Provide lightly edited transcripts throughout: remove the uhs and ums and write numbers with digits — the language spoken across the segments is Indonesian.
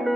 Kita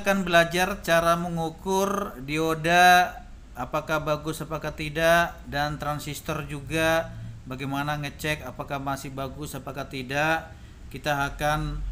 akan belajar cara mengukur dioda apakah bagus apakah tidak, dan transistor juga bagaimana ngecek apakah masih bagus apakah tidak. Kita akan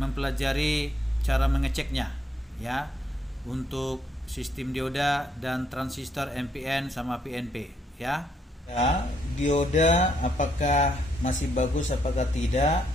mempelajari cara mengeceknya ya, untuk sistem dioda dan transistor NPN sama PNP ya. Dioda apakah masih bagus apakah tidak,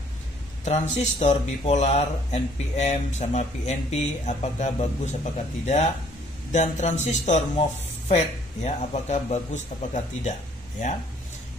transistor bipolar NPN sama PNP apakah bagus apakah tidak, dan transistor MOSFET ya apakah bagus apakah tidak ya.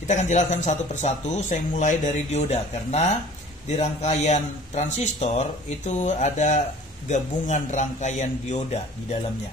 Kita akan jelaskan satu persatu. Saya mulai dari dioda karena di rangkaian transistor itu ada gabungan rangkaian dioda di dalamnya.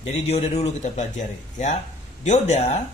Jadi dioda dulu kita pelajari ya. Dioda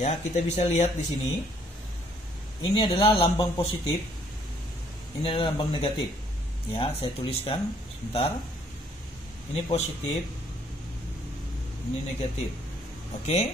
ya, kita bisa lihat di sini. Ini adalah lambang positif. Ini adalah lambang negatif ya, saya tuliskan sebentar. Ini positif, ini negatif. Oke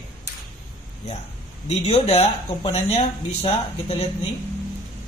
ya. Di dioda komponennya bisa kita lihat nih.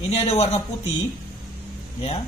Ini ada warna putih ya.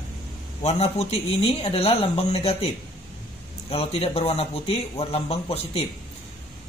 Warna putih ini adalah lambang negatif. Kalau tidak berwarna putih, lambang positif.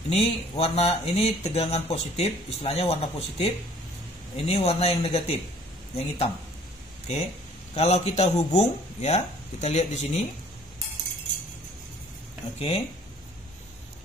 Ini warna, ini tegangan positif, istilahnya warna positif. Ini warna yang negatif, yang hitam. Oke, kalau kita hubung ya, kita lihat di sini. Oke,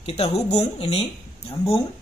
kita hubung ini nyambung,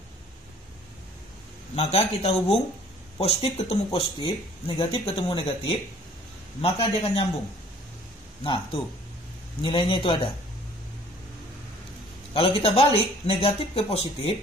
maka kita hubung positif ketemu positif, negatif ketemu negatif, maka dia akan nyambung. Nah tuh nilainya itu ada. Kalau kita balik negatif ke positif,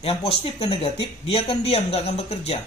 yang positif ke negatif, dia akan diam, nggak akan bekerja.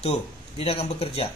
Tuh, tidak akan bekerja.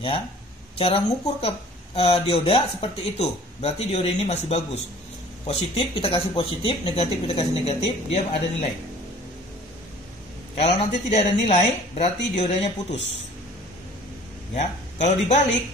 Ya, cara mengukur ke dioda seperti itu. Berarti dioda ini masih bagus. Positif kita kasih positif, negatif kita kasih negatif, dia ada nilai. Kalau nanti tidak ada nilai, berarti diodanya putus. Ya, kalau dibalik,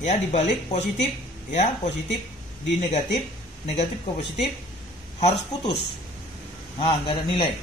ya dibalik positif, ya positif di negatif, negatif ke positif harus putus. Nah, nggak ada nilai.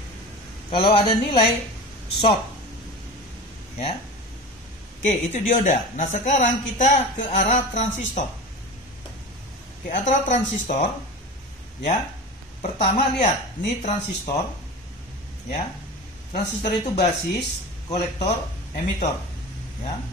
Kalau ada nilai, short. Ya, oke, itu dioda. Nah sekarang kita ke arah transistor. Ke arah transistor, ya. Pertama lihat, ini transistor, ya. Transistor itu basis, kolektor, emitor, ya.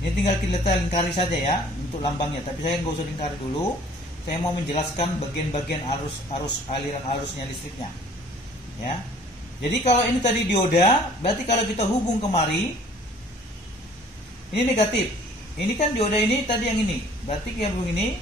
Ini tinggal kita lingkari saja ya untuk lambangnya. Tapi saya nggak usah lingkari dulu. Saya mau menjelaskan bagian-bagian aliran arusnya listriknya, ya. Jadi kalau ini tadi dioda, berarti kalau kita hubung kemari. Ini negatif. Ini kan dioda ini tadi yang ini. Berarti yang begini,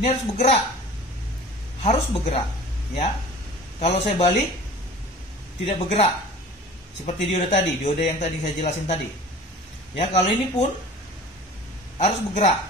ini harus bergerak. Harus bergerak, ya. Kalau saya balik tidak bergerak. Seperti dioda tadi, dioda yang tadi saya jelasin tadi. Ya, kalau ini pun harus bergerak.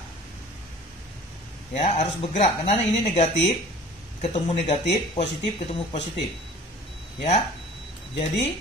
Ya, harus bergerak karena ini negatif ketemu negatif, positif ketemu positif. Ya. Jadi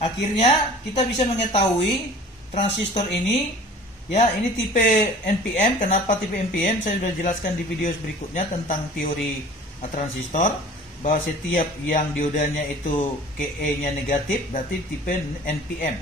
akhirnya kita bisa mengetahui transistor ini, ya ini tipe NPN. Kenapa tipe NPN? Saya sudah jelaskan di video berikutnya tentang teori transistor, bahwa setiap yang diodanya itu KE-nya negatif berarti tipe NPN.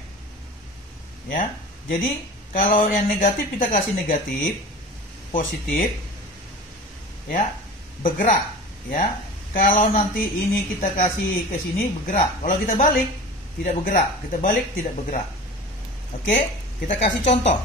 Ya, jadi kalau yang negatif kita kasih negatif, positif, ya bergerak. Ya, kalau nanti ini kita kasih ke sini bergerak. Kalau kita balik tidak bergerak, kita balik tidak bergerak. Oke, kita kasih contoh.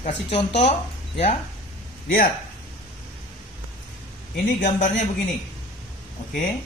Kasih contoh ya. Lihat. Ini gambarnya begini. Oke.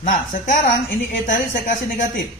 Nah, sekarang ini E tadi saya kasih negatif.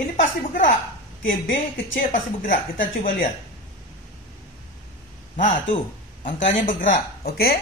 Ini pasti bergerak. Ke B, ke C pasti bergerak. Kita coba lihat. Nah, tuh, angkanya bergerak. Oke?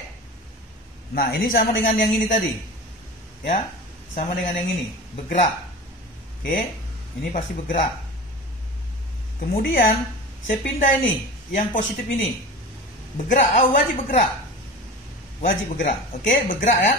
Nah, ini sama dengan yang ini tadi. Ya, sama dengan yang ini, bergerak. Oke? Ini pasti bergerak. Kemudian saya pindah ini, yang positif ini bergerak, wajib bergerak, wajib bergerak. Oke, bergerak ya.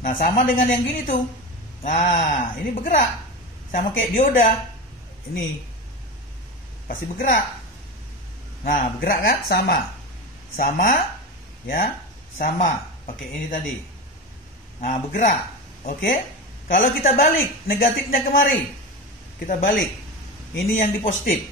Nah sama dengan yang gini tuh. Nah ini bergerak, sama kayak dioda. ini pasti bergerak. Nah, bergerak kan? Sama ya, sama pakai ini tadi. Nah, bergerak. Oke. Kalau kita balik negatifnya kemari, kita balik. Ini yang di positif.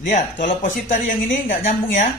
Lihat, kalau positif tadi yang ini nggak nyambung ya,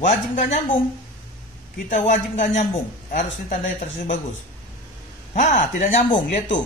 wajib nggak nyambung. Kita wajib nggak nyambung. Harus ini tandanya transistor bagus. Tidak nyambung. Lihat tuh,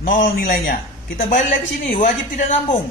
0 nilainya. Kita balik lagi sini, wajib tidak nyambung.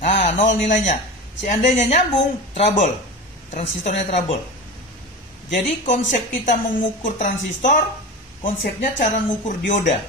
0 nilainya. Seandainya nyambung, trouble. Transistornya trouble. Jadi konsep kita mengukur transistor, konsepnya cara mengukur dioda.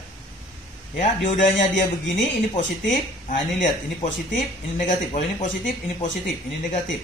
Ya, diodanya dia begini, ini positif. Ini lihat, ini positif, ini negatif. Kalau ini positif, ini negatif.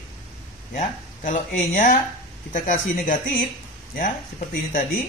Ya, kalau E-nya kita kasih negatif, ya, seperti ini tadi,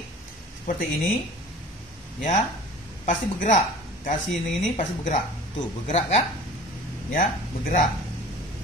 seperti ini, ya, pasti bergerak. Kasih ini pasti bergerak. Tuh, bergerak kan? Ya, bergerak.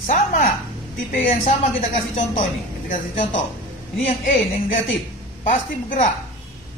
Sama, tipe yang sama kita kasih contoh ini. Kita kasih contoh. Ini yang E, negatif, pasti bergerak.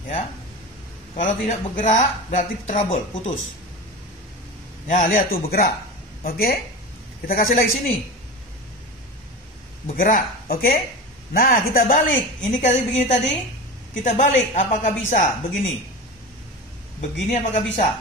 Ya. Kalau tidak bergerak, berarti trouble, putus. Ya, lihat tuh bergerak. Oke? Kita kasih lagi sini. Bergerak, oke? Nah, kita balik. Ini kali begini tadi, kita balik. Apakah bisa begini? Begini apakah bisa?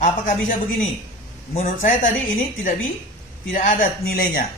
Apakah bisa begini? Menurut saya tadi ini tidak ada nilainya.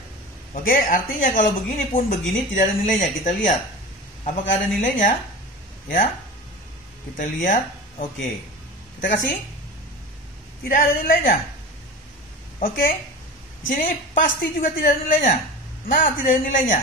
Oke, artinya kalau begini pun begini tidak ada nilainya. Kita lihat. Apakah ada nilainya? Ya. Kita lihat. Oke. Kita kasih. Tidak ada nilainya. Oke. Di sini pasti juga tidak ada nilainya. Nah, tidak ada nilainya.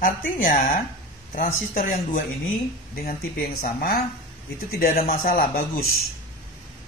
Artinya transistor yang dua ini dengan tipe yang sama itu tidak ada masalah, bagus.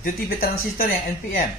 Itu tipe transistor yang NPN.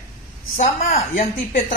Sama, yang tipe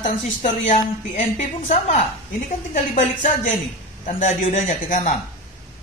transistor yang PNP pun sama. Ini kan tinggal dibalik saja nih, tanda diodanya ke kanan.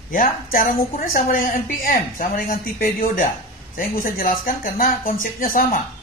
Ya, cara mengukurnya sama dengan NPN, sama dengan tipe dioda. Saya nggak usah jelaskan karena konsepnya sama.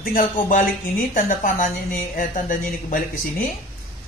Tinggal kau balik ini, tanda panahnya ini, tandanya ini kebalik ke sini.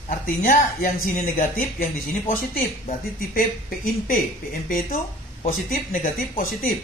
Artinya yang sini negatif, yang di sini positif. Berarti tipe PNP. PNP itu positif, negatif, positif.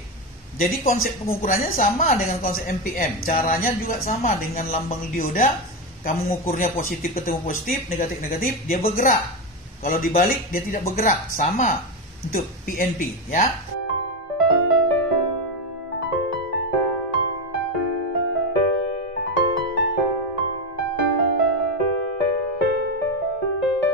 Jadi konsep pengukurannya sama dengan konsep NPN. Caranya juga sama dengan lambang dioda. Kamu mengukurnya positif ketemu positif, negatif negatif, dia bergerak. Kalau dibalik dia tidak bergerak, sama untuk PNP ya.